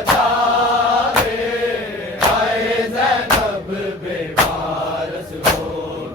बचावे। हाय ज़ैनब बेवारस हो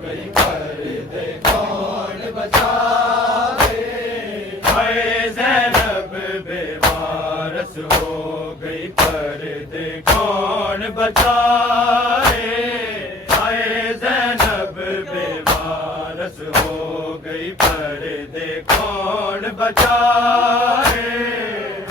गई, पर्दे कौन बचावे। हाय ज़ैनब बेवारस हो गई, पर्दे कौन बचाए। हाय ज़ैनब बेवारस हो गई, पर्दे कौन बचाए।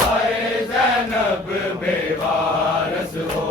हाय ज़ैनब बेवारस हो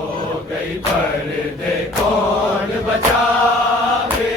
गई, पर्दे कौन बचावे।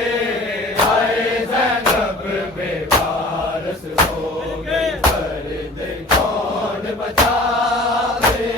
हाय ज़ैनब बेवारस हो गई, पर्दे कौन बचावे।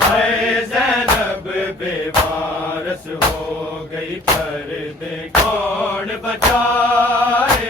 हाय ज़ैनब बेवारस हो गई, पर्दे कौन बचाए।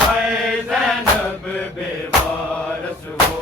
हाय ज़ैनब बेवारस हो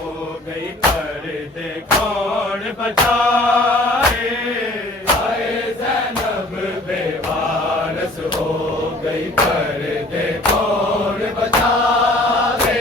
गई, पर्दे कौन बचाए। हाय ज़ैनब बेवारस हो गई, पर्दे कौन बचावे।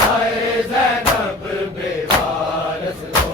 हाय ज़ैनब बेवारस हो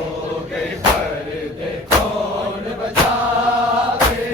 गई, पर्दे कौन बचावे।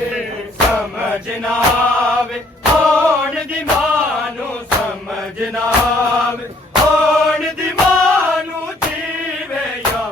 समझना आवे कौन दी मानू, समझना आवे कौन दी मानू, जीवे या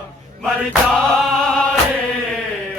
मर जाए।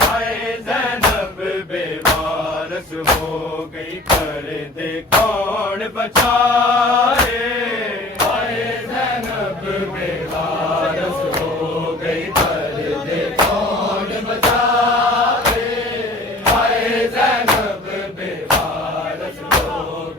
हाय ज़ैनब बेवारस हो गई, पर्दे कौन बचाए। हाय ज़ैनब बेवारस हो गई, पर्दे कौन बचाए। हाय ज़ैनब बेवारस हो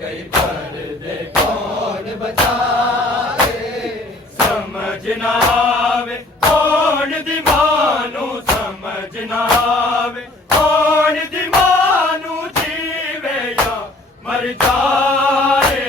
गई, पर्दे कौन बचाए। समझना आवे कौन दी मानू, समझना आवे कौन दी मानू, जीवे या मर जाए।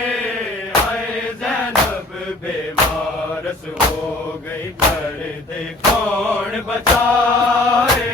हाय ज़ैनब बेवारस हो गई, पर्दे कौन बचाए।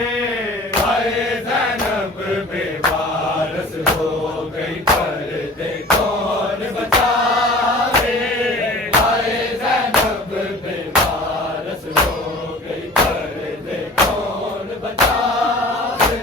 हाय ज़ैनब बेवारस हो गई, पर्दे कौन बचाए। हाय ज़ैनब बेवारस हो गई, पर्दे कौन बचाए।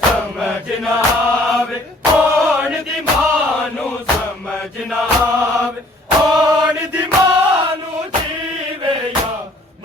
समझना आवे कौन दी मानू, समझना आवे कौन दी मानू, जीवे या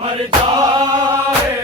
मर जाए।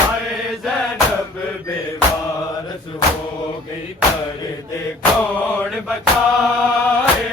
हाय ज़ैनब बेवारस हो गई, पर्दे कौन बचाए।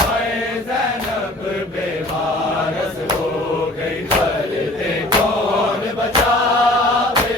हाय ज़ैनब बेवारस हो गई, पर्दे कौन बचावे।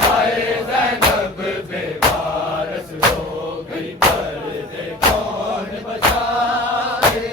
हाय ज़ैनब बेवारस हो गई, पर्दे कौन बचावे।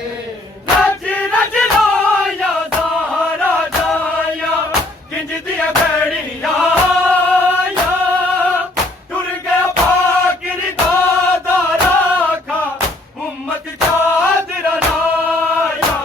रज रज रोया ज़हरा जाया, किंज दिया घड़िया टुर गया फाकिर दादा राखा, उम्मत चादरा लाया।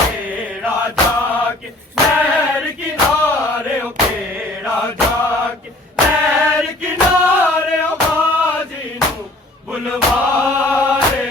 केड़ा जाके नहर किनारे, ओ केड़ा जाके नहर किनारे, ओ गाजी नू बुलवारे।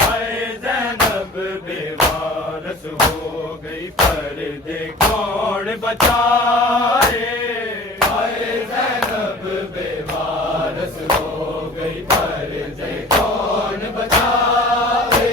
हाय ज़ैनब बेवारस हो गई, पर्दे कौन बचाए। हाय ज़ैनब बेवारस हो गई, पर्दे कौन बचाए।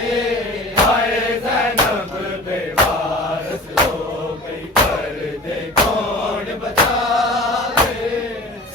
हाय ज़ैनब बेवारस हो गई, पर्दे कौन बचाए।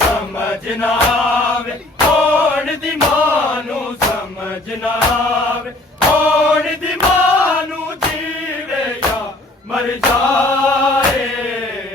समझना आवे कौन दी मानू, समझना आवे कौन दी मानू, जीवे या मर जाए।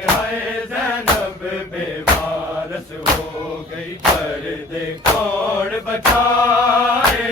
हाय ज़ैनब बेवारस हो गई, पर्दे कौन बचाए।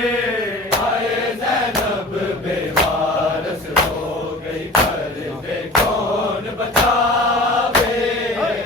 हाय ज़ैनब बेवारस हो गई, पर्दे कौन बचावे।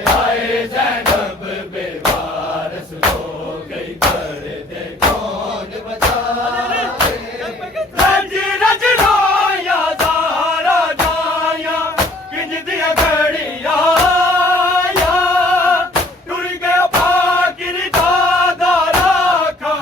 हाय ज़ैनब बेवारस हो गई, पर्दे कौन बचावे। रज रज रोया ज़हरा जाया, किंज दिया घड़िया टुर गया फाकिर दादा राखा,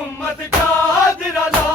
उम्मत चादरा लाया।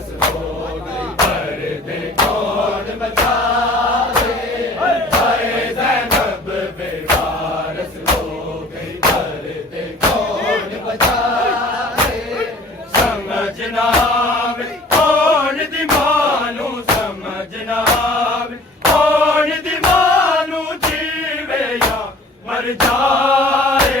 समझ ना आवे कौन दी मानू समझ ना आवे कौन दी मानू जीवे या मर जाए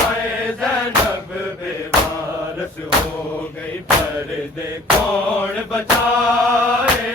हाय ज़ैनब बेवारस हो गई पर्दे कौन बचाए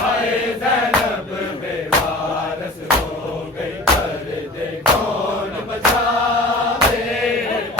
हाय ज़ैनब बेवारस हो गई पर्दे कौन बचाए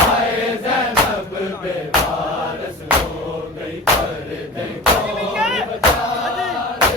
हाय ज़ैनब बेवारस हो गई पर्दे कौन बचाए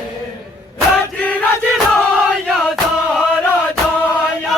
रज रज लाया सारा जाया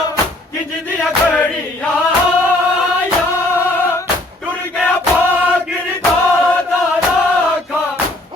किंज दिया घड़िया टुर गया फागिर दादा राखा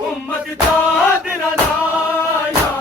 उम्मत दाद लाया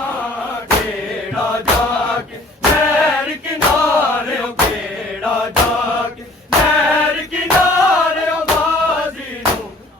टेढ़ा जाके नहर किनारे टेढ़ा जाके नहर किनारे बाजी नू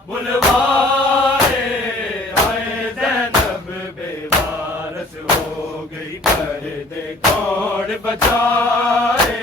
बुलवाए हाय ज़ैनब बेवारस हो गई पर्दे कौन बचाए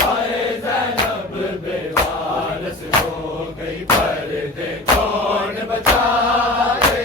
हाय ज़ैनब बेवारस हो गई पर्दे कौन बचाए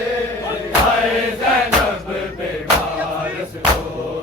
हाय ज़ैनब बेवारस हो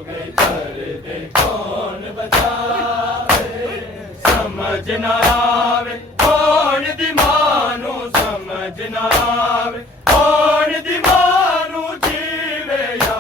गई पर्दे कौन बचाए समझ ना आवे कौन दी मानू समझ ना आवे कौन दी मानू जीवे या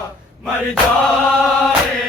मर जाए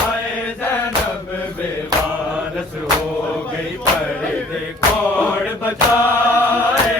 हाय ज़ैनब बेवारस हो गई पर्दे कौन बचाए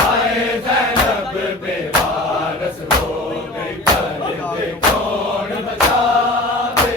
हाय ज़ैनब बेवारस हो गई पर्दे कौन बचाए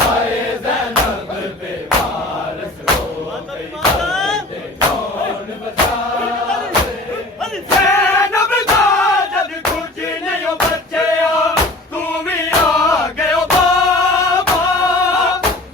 हाय ज़ैनब बेवारस हो गई पर्दे कौन बचाए ज़ैनब दा जद कुछ नहीं बचे तू भी आ गयो बाबा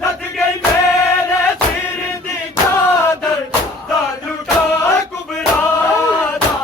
लद गई मेरे सिर दी चादर दा लुटा कुबरा दा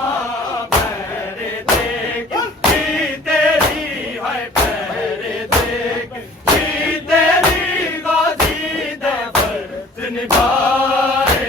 पैरे देख की तेरी हाय पैरे देख की तेरी गाजी दे फर्ज निभाए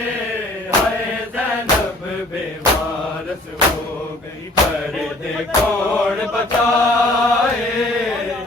हाय ज़ैनब बेवारस हो गई पर्दे कौन बचाए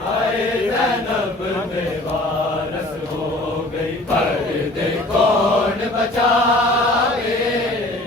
हाय ज़ैनब बेवारस हो गई पर्दे कौन बचाए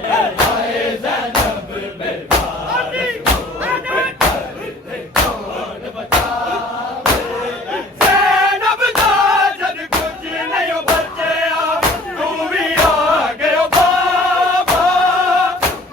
हाय ज़ैनब बेवारस हो गई पर्दे कौन बचाए ज़ैनब दा जद कुछ नहीं बचे तू भी आ गयो बाबा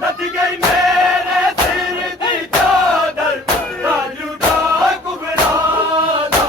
लद गई मेरे सिर दी चादर दा लुटा कुबरा दा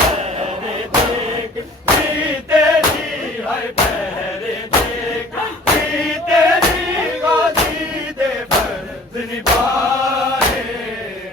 पैरे देख की तेरी हाय पैरे देख की तेरी गाजी दे फर्ज निभाए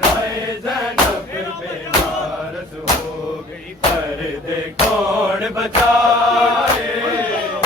हाय ज़ैनब बेवारस हो गई पर्दे कौन बचाए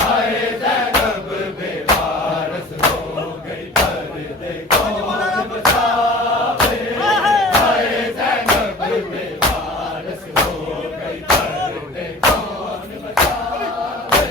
हाय ज़ैनब बेवारस हो गई पर्दे कौन बचाए हाय ज़ैनब बेवारस हो गई पर्दे कौन बचाए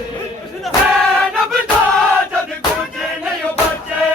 ज़ैनब दा जद कुछ नहीं बचे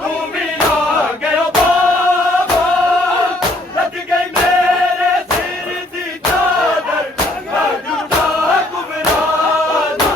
तू भी आ गयो बाबा लद गई मेरे सिर दी चादर दा लुटा कुबरा दा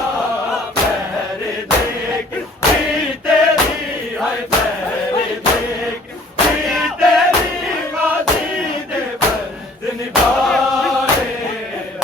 पैरे देख की तेरी हाय पैरे देख की तेरी गाजी दे फर्ज निभाए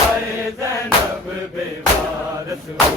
हाय ज़ैनब बेवारस हो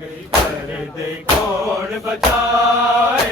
गई पर्दे कौन बचाए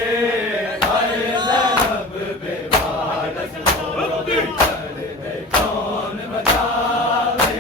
हाय ज़ैनब बेवारस हो गई पर्दे कौन बचाए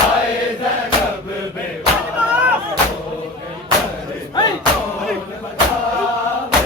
हाय ज़ैनब बेवारस हो गई पर्दे कौन बचाए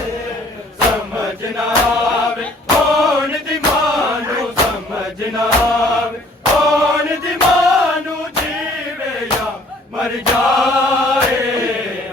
समझ ना आवे कौन दी मानू समझ ना आवे कौन दी मानू जीवे या मर जाए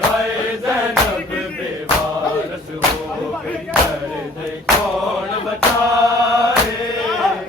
हाय ज़ैनब बेवारस हो गई पर्दे कौन बचाए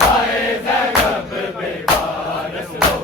हाय ज़ैनब बेवारस हो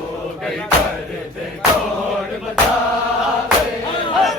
गई पर्दे कौन बचाए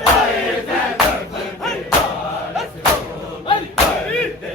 हाय ज़ैनब बेवारस हो गई पर्दे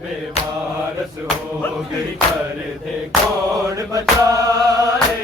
बेवारस हो गई, पर्दे कौन बचाए।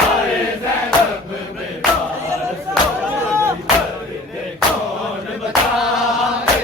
हाय ज़ैनब बेवारस हो गई, पर्दे कौन बचाए।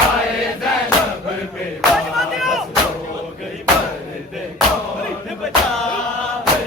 हाय ज़ैनब बेवारस हो गई, पर्दे कौन बचाए।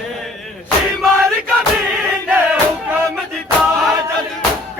शिमार कमीने हुक्म दिता जल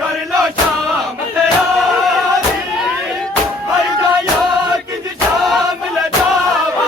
कर लो शाम तैयारी। हर जाया किस शाम ले जावा,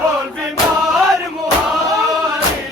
बोल बीमार मुहारी।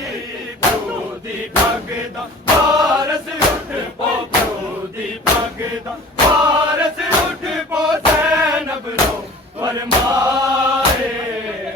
प्योदी भगदा वारस उठ पो, प्योदी भगदा वारस उठ पो। ज़ैनब रो फरमाए,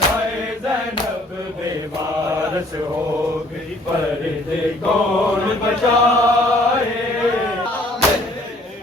हाय ज़ैनब बेवारस हो गई, पर्दे कौन बचाए।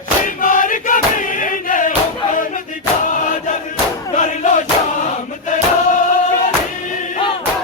शिमार कमीने हुक्म दिखा जल कर लो शाम तैयारी।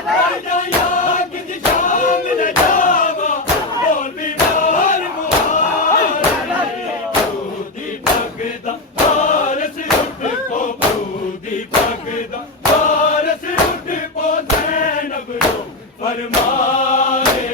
हर जाया किस शाम ले जावा, बोल बीमार मुहारी। प्योदी भगदा वारस उठ पो, प्योदी भगदा वारस उठ पो। ज़ैनब रो फरमाए,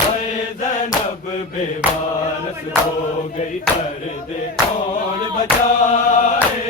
हाय ज़ैनब बेवारस हो गई, पर्दे कौन बचाए।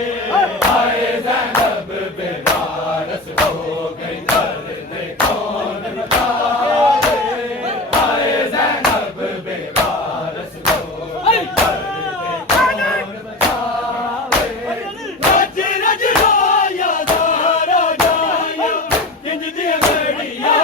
हाय ज़ैनब बेवारस हो गई, पर्दे कौन बचाए। हाय ज़ैनब बेवारस हो गई, पर्दे कौन बचाए। रज रज रोया ज़ारा जाया, किंज दिया घड़ियां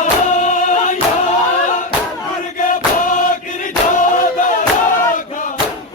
आया। गुरगे फाकिर जादा राखा,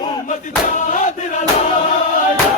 उम्मत चादर लाया।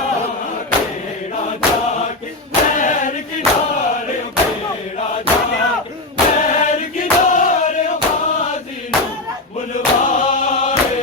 केड़ा जाके नहर किनारे, केड़ा जाके नहर किनारे। गाज़ी नू बुलवाए,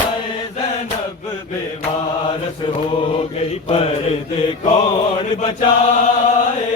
हाय ज़ैनब बेवारस हो गई, पर्दे कौन बचाए।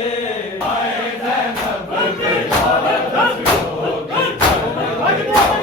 हाय ज़ैनब बेवारस हो गई, पर्दे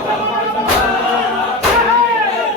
कौन बचाए।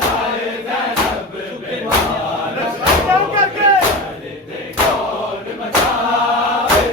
हाय ज़ैनब बेवारस हो गई, पर्दे कौन बचाए।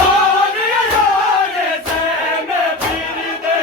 आने यारे सहमे फिरदे,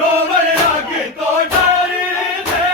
रोवन अग तो डरदे।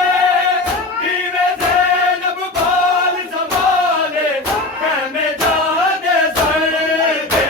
किवें ज़ैनब बाल संभाले, कहमे जादे सरदे।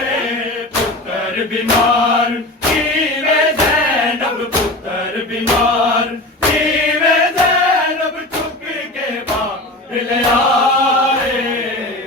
पुत्र बीमार किवें ज़ैनब, पुत्र बीमार किवें ज़ैनब। चुक के बाप ले आए,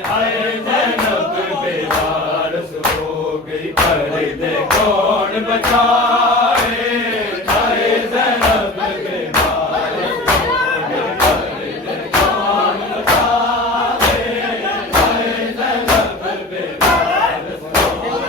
हाय ज़ैनब बेवारस हो गई, पर्दे कौन बचाए। हाय ज़ैनब बेवारस हो गई, पर्दे कौन बचाए। हाय ज़ैनब बेवारस हो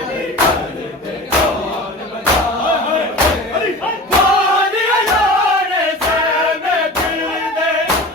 गई, पर्दे कौन बचाए। गाने यारे सहमे फिरदे,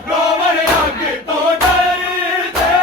रोवन अग तो डरदे।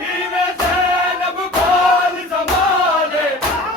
किवें ज़ैनब बाल संभाले,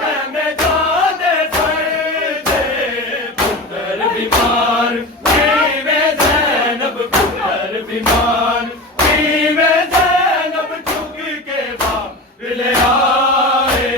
कहमे जादे सरदे। पुत्र बीमार किवें ज़ैनब, पुत्र बीमार किवें ज़ैनब। चुक के बाप ले आए,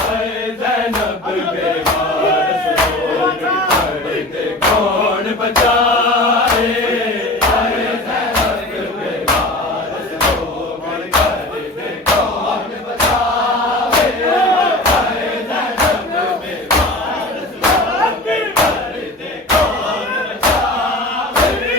हाय ज़ैनब बेवारस हो गई, पर्दे कौन बचाए। हाय ज़ैनब बेवारस हो गई, पर्दे कौन बचाए। हाय ज़ैनब बेवारस हो गई, पर्दे कौन बचाए।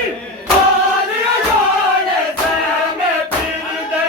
गाने यारे सहमे फिरदे,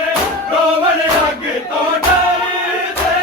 रोवन अग तो डरदे।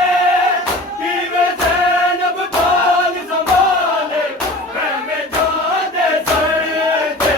किवें ज़ैनब बाल संभाले, कहमे जादे सरदे।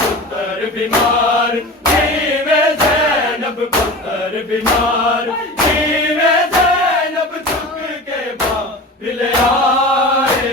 पुत्र बीमार किवें ज़ैनब, पुत्र बीमार किवें ज़ैनब। चुक के बाप ले आए,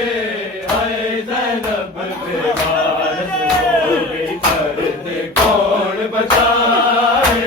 हाय ज़ैनब बेवारस हो गई, पर्दे कौन बचाए।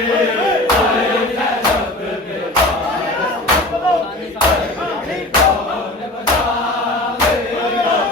हाय ज़ैनब बेवारस हो गई, पर्दे कौन बचाए।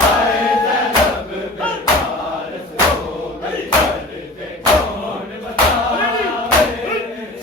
हाय ज़ैनब बेवारस हो गई, पर्दे कौन बचाए।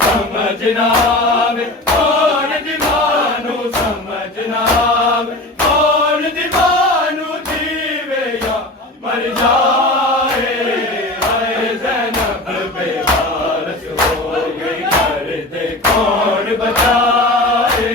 समझना आवे कौन बचाए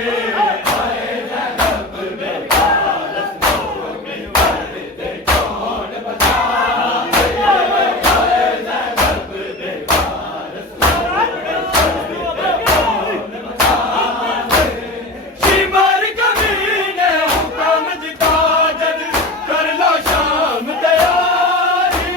शिमर कमीने हुक्म दिखा जद कर लो शाम तैयारी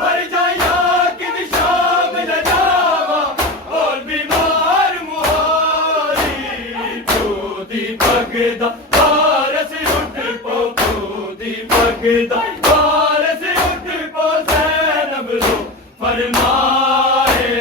मर जाया कि शाम न जावा और बीमार मुहारी दी भगदा पारस उठ पो दी भगदा पारस उठ पो ज़ैनब लो फरमाए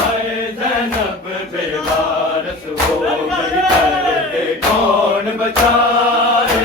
हाय ज़ैनब बेवारस हो गई करके कौन बचाए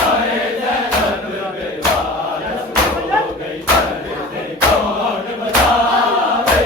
हाय ज़ैनब बेवारस हो गई करके कौन बचाए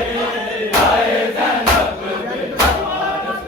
हाय ज़ैनब बेवारस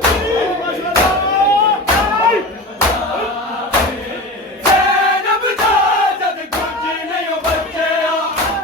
ज़ैनब दा जद कुछ नहीं बचया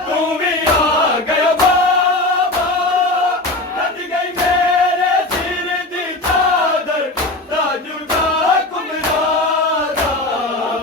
तू भी आ गया बाबा लद गई मेरे सिर दी चादर ताजुदा कुमरादा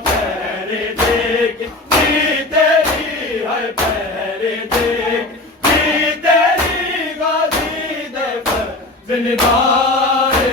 पैरे देख नी तेरी है पैरे देख नी तेरी गाजी दे पर जिंदाए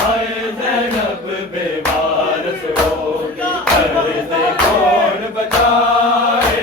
हाय ज़ैनब बेवारस हो गई करते कौन बचाए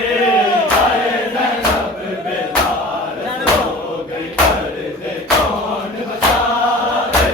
हाय ज़ैनब बेवारस हो गई करते कौन बचाए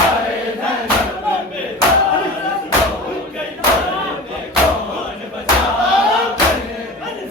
हाय ज़ैनब बेवारस हो गई करते कौन बचाए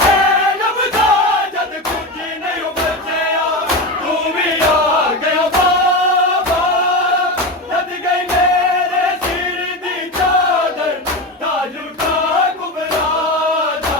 ज़ैनब दा जद कुछ नहीं बचया तू भी आ गया बाबा लद गई मेरे सिर दी चादर ताज उठा कुबरादा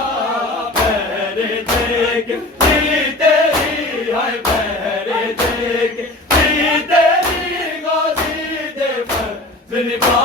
पैरे देख नी तेरी हाय पैरे देख नी तेरी गाजी दे पर जिंदा